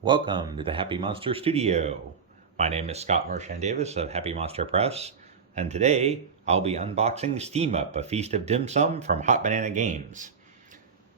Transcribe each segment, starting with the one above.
Welcome to the Happy Monster Studio. My name is Scott Marchand Davis of Happy Monster Press, and today I'll be unboxing Steam Up, a feast of dim sum from Hot Banana Games.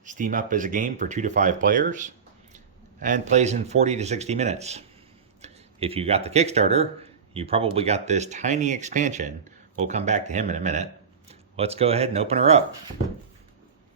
Steam Up is a game for 2 to 5 players and plays in 40 to 60 minutes. If you got the Kickstarter, you probably got this tiny expansion. We'll come back to him in a minute. Let's go ahead and open her up.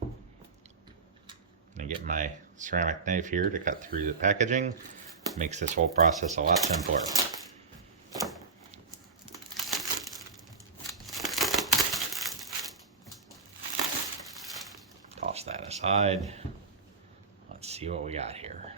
I'm gonna get my ceramic knife here to cut through the packaging. Makes this whole process a lot simpler. Toss that aside. Let's see what we got here.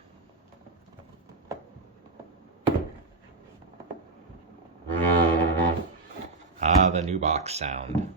Ah, the new box sound.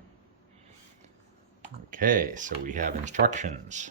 Okay, so we have instructions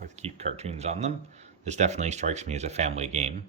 with cute cartoons on them. This definitely strikes me as a family game.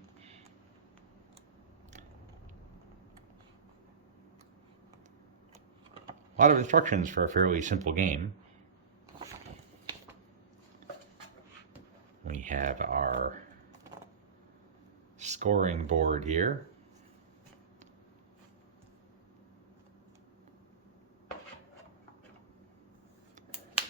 A lot of instructions for a fairly simple game. We have our scoring board here.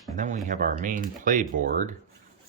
And then we have our main play board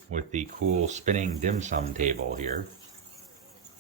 with the cool spinning dim sum table here.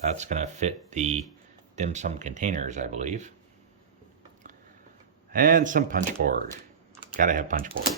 That's going to fit the dim sum containers, I believe. And some punch board. Gotta have punch board.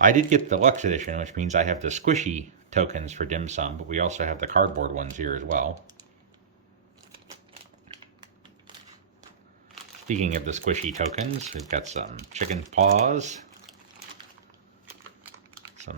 I did get the Deluxe Edition, which means I have the squishy tokens for dim sum, but we also have the cardboard ones here as well. Speaking of the squishy tokens, we've got some chicken paws, some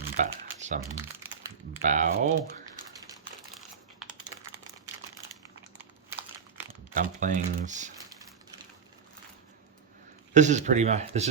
bao, dumplings. This is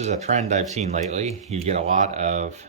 a trend I've seen lately. You get a lot of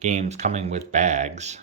games coming with bags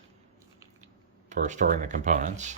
for storing the components.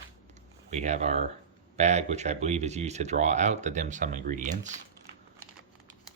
We have our bag, which I believe is used to draw out the dim sum ingredients.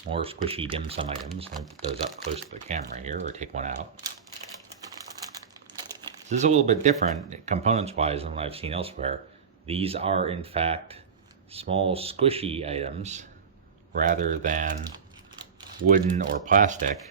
More squishy dim sum items. I'll put those up close to the camera here, or take one out. This is a little bit different components-wise than what I've seen elsewhere. These are, in fact, small squishy items rather than wooden or plastic.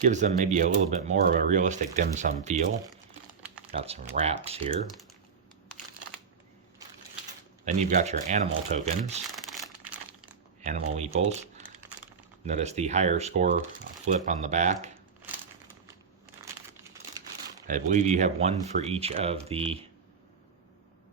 Gives them maybe a little bit more of a realistic dim sum feel. Got some wraps here. Then you've got your animal tokens, animal meeples. Notice the higher score flip on the back. I believe you have one for each of the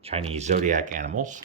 Chinese zodiac animals.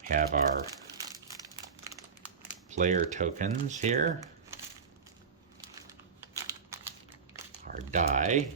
We have our player tokens here. Our die.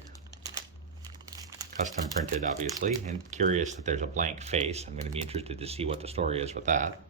Custom printed, obviously, and curious that there's a blank face. I'm going to be interested to see what the story is with that.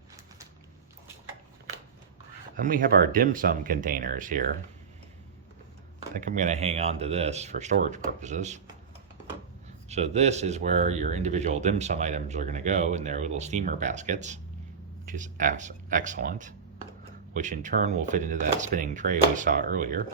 Then we have our dim sum containers here. I think I'm going to hang on to this for storage purposes. So this is where your individual dim sum items are going to go in their little steamer baskets, which is excellent, which in turn will fit into that spinning tray we saw earlier.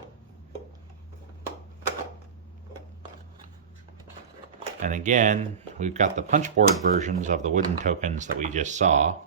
And again, we've got the punch board versions of the wooden tokens that we just saw.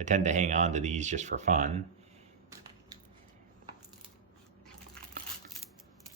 I tend to hang on to these just for fun.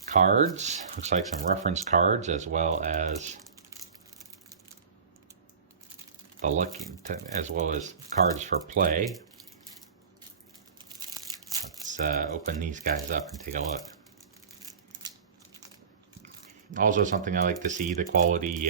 Cards, looks like some reference cards, as well as cards for play. Let's open these guys up and take a look. Also something I like to see, the quality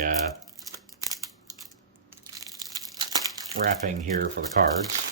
wrapping here for the cards.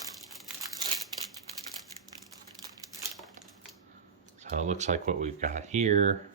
So it looks like what we've got here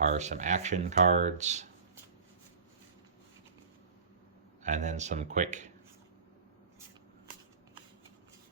are some action cards and then some quick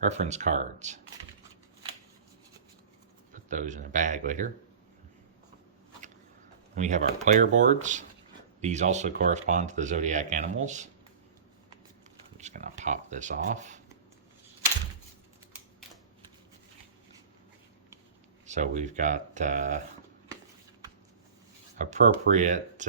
reference cards. Put those in a bag later. We have our player boards. These also correspond to the zodiac animals. I'm just going to pop this off. So we've got appropriate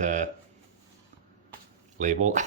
label.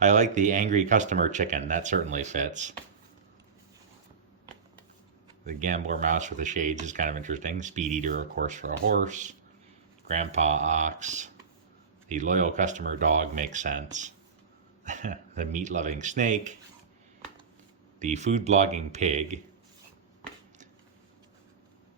I like the angry customer chicken. That certainly fits. The gambler mouse with the shades is kind of interesting. Speed eater, of course, for a horse. Grandpa ox. The loyal customer dog makes sense. The meat-loving snake. The food-blogging pig.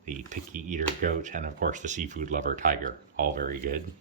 The picky eater goat. And, of course, the seafood lover tiger. All very good.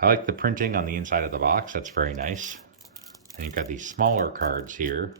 I like the printing on the inside of the box. That's very nice. And you've got these smaller cards here.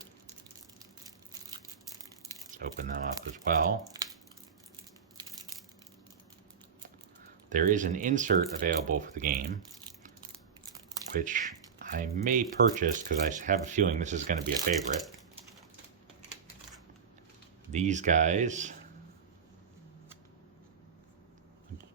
Let's open them up as well. There is an insert available for the game, which I may purchase because I have a feeling this is going to be a favorite. These guys,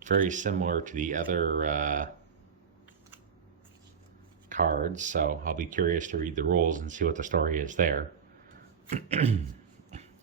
very similar to the other cards, so I'll be curious to read the rules and see what the story is there. And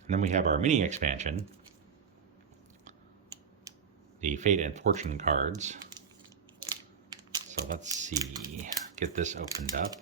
then we have our mini expansion, the Fate and Fortune cards. So let's see, get this opened up.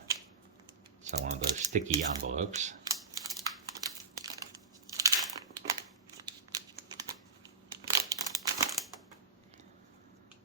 So one of those sticky envelopes.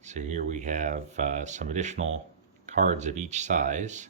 So here we have some additional cards of each size.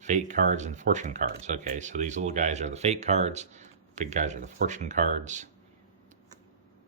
Fate cards and Fortune cards. Okay, so these little guys are the Fate cards, big guys are the Fortune cards.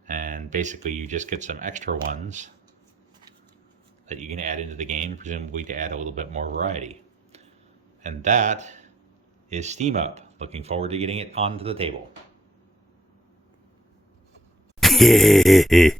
And basically you just get some extra ones that you can add into the game, presumably to add a little bit more variety. And that is Steam Up. Looking forward to getting it onto the table.